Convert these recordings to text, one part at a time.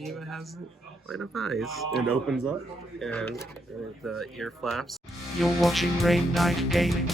even has light up eyes. It opens up. And with the ear flaps. You're watching Rain Knight Gaming.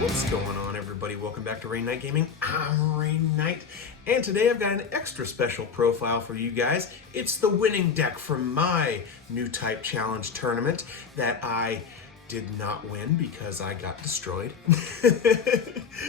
What's going on, everybody? Welcome back to Rain Knight Gaming. I'm Rain Knight, and today I've got an extra special profile for you guys. It's the winning deck from my Newtype Challenge tournament that I did not win because I got destroyed.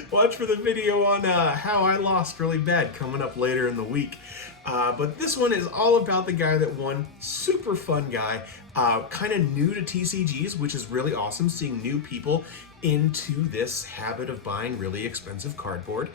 Watch for the video on how I lost really bad coming up later in the week. But this one is all about the guy that won. Super fun guy, kind of new to TCGs, which is really awesome, seeing new people into this habit of buying really expensive cardboard.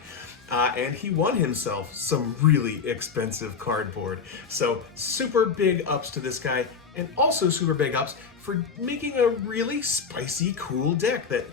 And he won himself some really expensive cardboard. So super big ups to this guy, and also super big ups for making a really spicy, cool deck that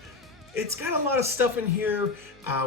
it's got a lot of stuff in here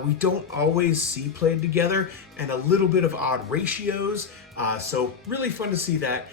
we don't always see played together, and a little bit of odd ratios. So really fun to see that.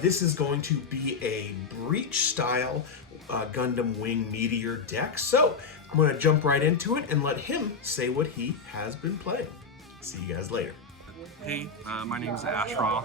This is going to be a Breach style Gundam Wing Meteor deck. So I'm going to jump right into it and let him say what he has been playing. See you guys later. Hey, my name is Ashraw.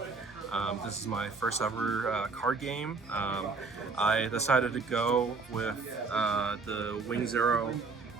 This is my first ever card game. I decided to go with the Wing Zero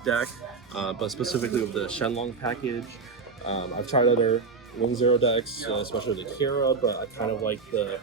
deck, but specifically with the Shenlong package. I've tried other Wing Zero decks, especially the Heero, but I kind of like the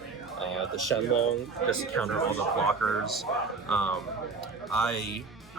Shenlong just to counter all the blockers.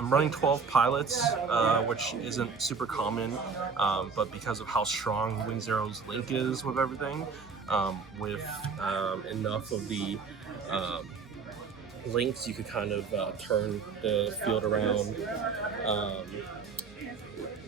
I'm running 12 pilots, which isn't super common, but because of how strong Wing Zero's link is with everything, with enough of the links, you could kind of turn the field around.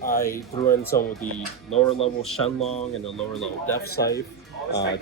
I threw in some of the lower level Shenlong and the lower level Deathscythe,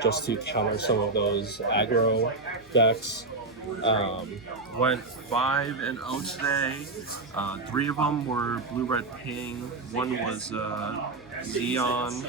just to counter some of those aggro decks. Went 5-0 today. 3 of them were blue, red, ping. One was Xeon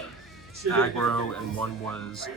aggro, and one was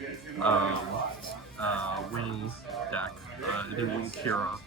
wing deck. It didn't win Kira.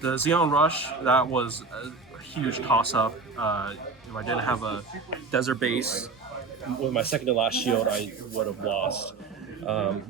The Xeon Rush, that was a huge toss-up. If I didn't have a desert base with my second to last shield, I would have lost.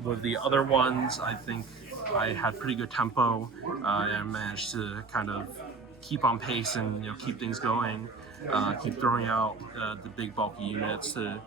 With the other ones, I think I had pretty good tempo, and I managed to kind of keep on pace and keep things going. Keep throwing out the big bulky units to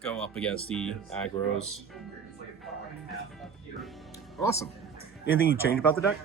go up against the aggros. Awesome. Anything you change about the deck?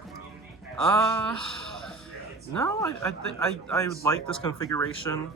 No, I think I like this configuration.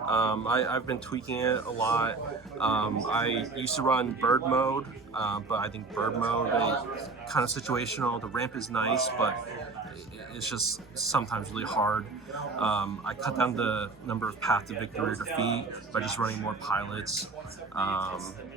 I've been tweaking it a lot. I used to run bird mode, but I think bird mode is kind of situational. The ramp is nice, but it's just sometimes really hard. I cut down the number of path to victory or defeat by just running more pilots.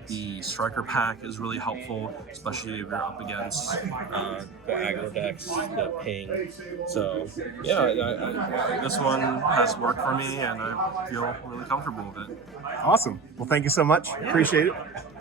The striker pack is really helpful, especially if you're up against the aggro decks, the ping. So yeah, this one has worked for me, and I feel really comfortable with it. Awesome. Well, thank you so much. Appreciate it.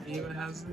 It even has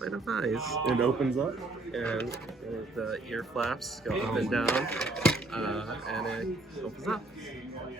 light up eyes. It opens up. And with the ear flaps go up and down, and it opens up.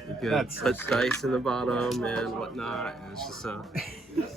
You can put dice in the bottom and whatnot, and it's just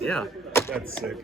yeah. That's sick.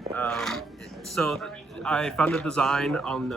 So I found the design on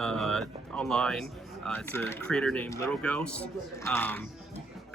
online. It's a creator named Little Ghost,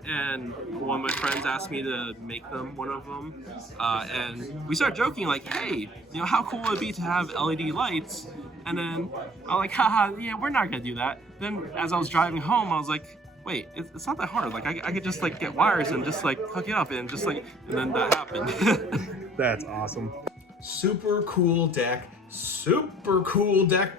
and one of my friends asked me to make them, one of them, and we started joking like, hey, how cool would it be to have LED lights? And then I'm like, haha, yeah, we're not gonna do that. Then as I was driving home, I was like, wait, it's not that hard. Like I could just get wires and just hook it up and and then that happened. That's awesome. Super cool deck, super cool deck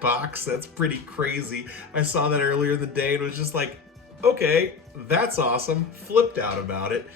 box. That's pretty crazy. I saw that earlier in the day and was just like, okay, that's awesome. Flipped out about it.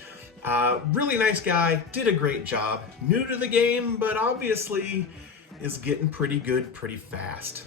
Really nice guy, did a great job. New to the game, but obviously is getting pretty good pretty fast.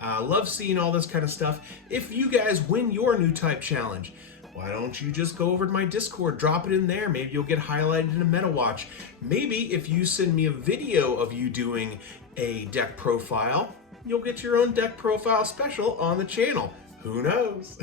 Love seeing all this kind of stuff. If you guys win your Newtype challenge, why don't you just go over to my Discord, drop it in there. Maybe you'll get highlighted in a meta watch. Maybe if you send me a video of you doing a deck profile, you'll get your own deck profile special on the channel. Who knows?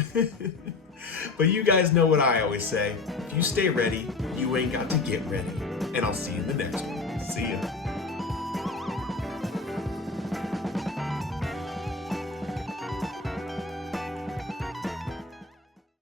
But you guys know what I always say. If you stay ready, you ain't got to get ready. And I'll see you in the next one. See ya.